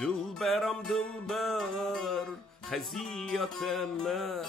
دلبرم دلبر خزیاتمه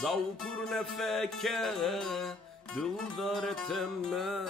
زاوکور نفکه دلدارتمه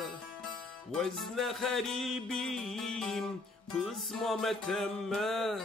وزن خریبیم پسمامتمه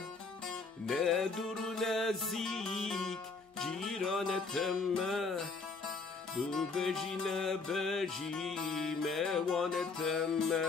نه دور و نزدیک جیرانتمه ببجی نبجی موانتمه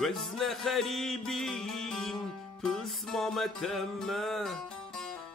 وزن خریبیم پسمامتمه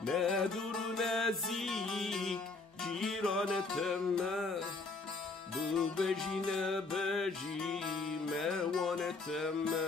نه دور و نزدیک جیرانتمه ببجی نبجی موانتمه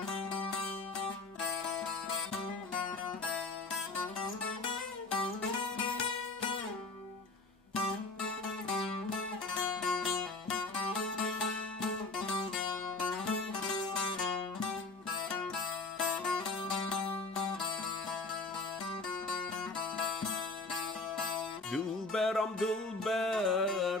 دلبرم دلبر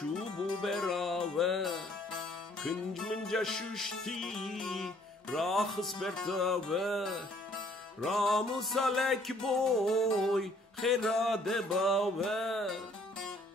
چوبو براوه کنج منجا ششتی راخص برتاوه رامو سالک بوی خیراده باوه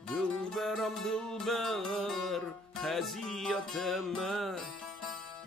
دلبرم دلبر خزیاتمه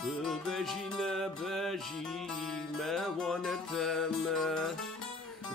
ببجی نبجی موانتمه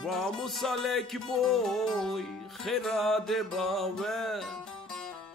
رامو سالک بوی خیراده باوه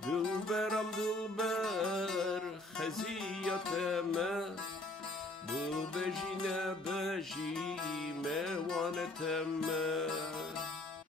دلبرم دلبر